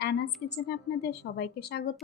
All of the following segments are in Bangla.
অ্যানাস কিচেনে আপনাদের সবাইকে স্বাগত।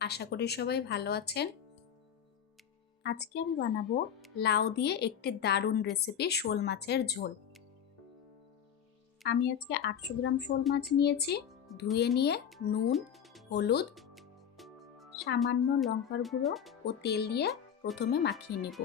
আশা করি সবাই ভালো আছেন। আজকে আমি বানাবো লাউ দিয়ে একটি দারুণ রেসিপি, শোল মাছের ঝোল। আমি আজকে 800 গ্রাম শোল মাছ নিয়েছি। ধুয়ে নিয়ে নুন, হলুদ, সামান্য লঙ্কার গুঁড়ো ও তেল দিয়ে প্রথমে মাখিয়ে নেব।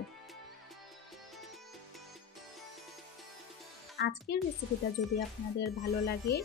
আজকের রেসিপিটা যদি আপনাদের ভালো লাগে,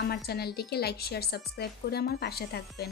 আমার চ্যানেলটিকে লাইক, শেয়ার, সাবস্ক্রাইব করে আমার পাশে থাকবেন।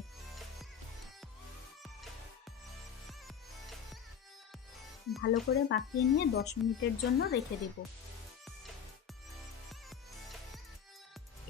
ভালো করে মাখিয়ে নিয়ে 10 মিনিটের জন্য রেখে দেব।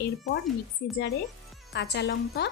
এরপর মিক্সি জারে কাঁচা লঙ্কা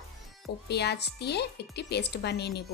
ও পেঁয়াজ দিয়ে একটি পেস্ট বানিয়ে নেব।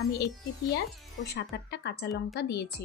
আমি একটি পেঁয়াজ ও 7-8টা কাঁচা লঙ্কা দিয়েছি।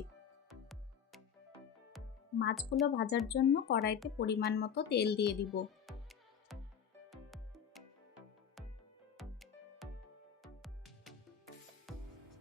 মাছগুলো ভাজার জন্য কড়াইতে পরিমাণ মতো তেল দিয়ে দিব।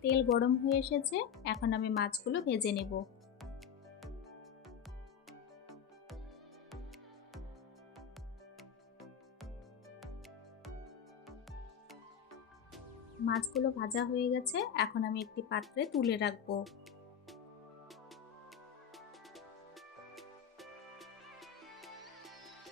তেল গরম হয়ে এসেছে, এখন আমি মাছগুলো ভেজে নেব। মাছগুলো ভাজা হয়ে গেছে, এখন আমি একটি পাত্রে তুলে রাখবো।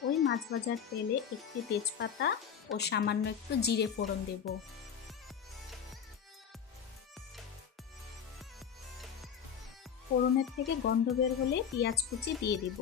ওই মাছ ভাজার তেলে একটি তেজপাতা ও সামান্য একটু জিরে ফোড়ন দেব। ফোড়নের থেকে গন্ধ বের হলে পেঁয়াজ কুচি দিয়ে দেব।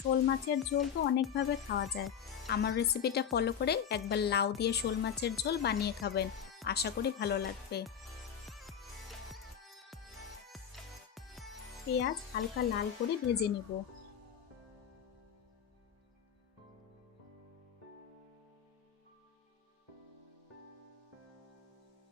শোল মাছের ঝোল তো অনেকভাবে খাওয়া যায়। আমার রেসিপিটা ফলো করে একবার লাউ দিয়ে শোল মাছের ঝোল বানিয়ে খাবেন, আশা করি ভালো লাগবে। পেঁয়াজ হালকা লাল করে ভেজে নেব।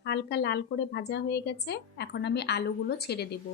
হালকা লাল করে ভাজা হয়ে গেছে, এখন আমি আলুগুলো ছেড়ে দেব।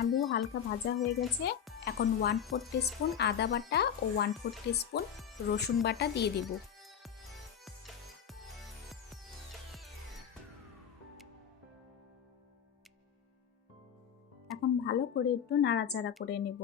আলু হালকা ভাজা হয়ে গেছে, এখন 1/4 টিস্পুন আদা বাটা ও 1/4 টিস্পুন রসুন বাটা দিয়ে দেব। এখন ভালো করে একটু নাড়াচাড়া করে নেব।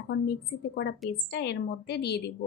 এখন মিক্সিতে করা পেস্টটা এর মধ্যে দিয়ে দেব।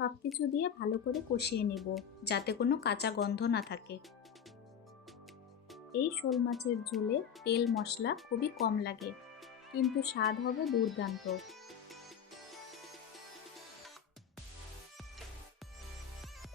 সবকিছু দিয়ে ভালো করে কষিয়ে নেব, যাতে কোনো কাঁচা গন্ধ না থাকে। এই শোল মাছের ঝোলে তেল মশলা খুবই কম লাগে, কিন্তু স্বাদ হবে দুর্দান্ত।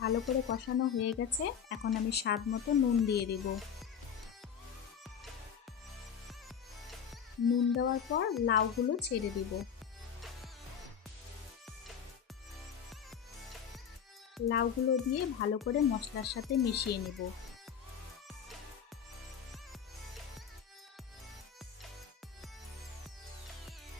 ভালো করে কষানো হয়ে গেছে, এখন আমি স্বাদ মতো নুন দিয়ে দেব। নুন দেওয়ার পর লাউগুলো ছেড়ে দেব। লাউগুলো দিয়ে ভালো করে মশলার সাথে মিশিয়ে নেব।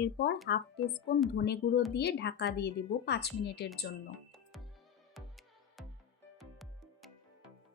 এরপর 1/2 টিস্পুন ধনে গুঁড়ো দিয়ে ঢাকা দিয়ে দেব 5 মিনিটের জন্য।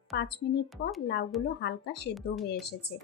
5 মিনিট পর লাউগুলো হালকা সেদ্ধ হয়ে এসেছে।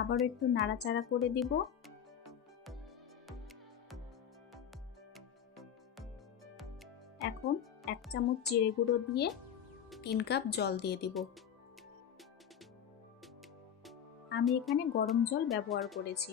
আবার একটু নাড়াচাড়া করে দিব। এখন 1 চামচ জিরে গুঁড়ো দিয়ে 3 কাপ জল দিয়ে দিব। আমি এখানে গরম জল ব্যবহার করেছি।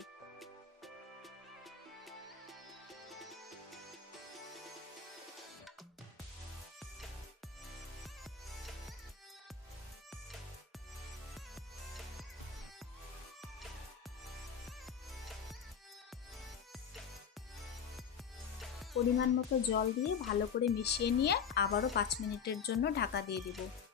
পরিমাণ মতো জল দিয়ে ভালো করে মিশিয়ে নিয়ে আবারও 5 মিনিটের জন্য ঢাকা দিয়ে দিব।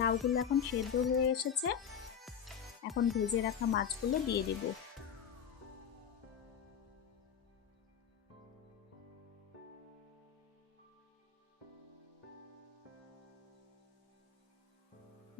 লাউগুলো এখন সেদ্ধ হয়ে এসেছে, এখন ভেজে রাখা মাছগুলো দিয়ে দিব।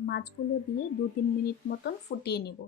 মাছগুলো দিয়ে 2-3 মিনিট মতন ফুটিয়ে নিব।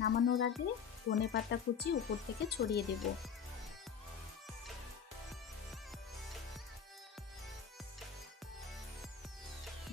নামানোর আগে ধনেপাতা কুচি উপর থেকে ছড়িয়ে দেব।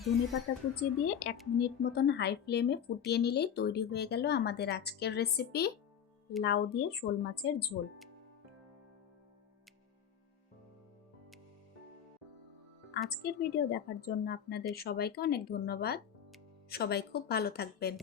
ধনেপাতা কুচি দিয়ে 1 মিনিট মতন হাই ফ্লেমে ফুটিয়ে নিলেই তৈরি হয়ে গেল আমাদের আজকের রেসিপি লাউ দিয়ে শোল মাছের ঝোল। আজকের ভিডিও দেখার জন্য আপনাদের সবাইকে অনেক ধন্যবাদ। সবাই খুব ভালো থাকবেন।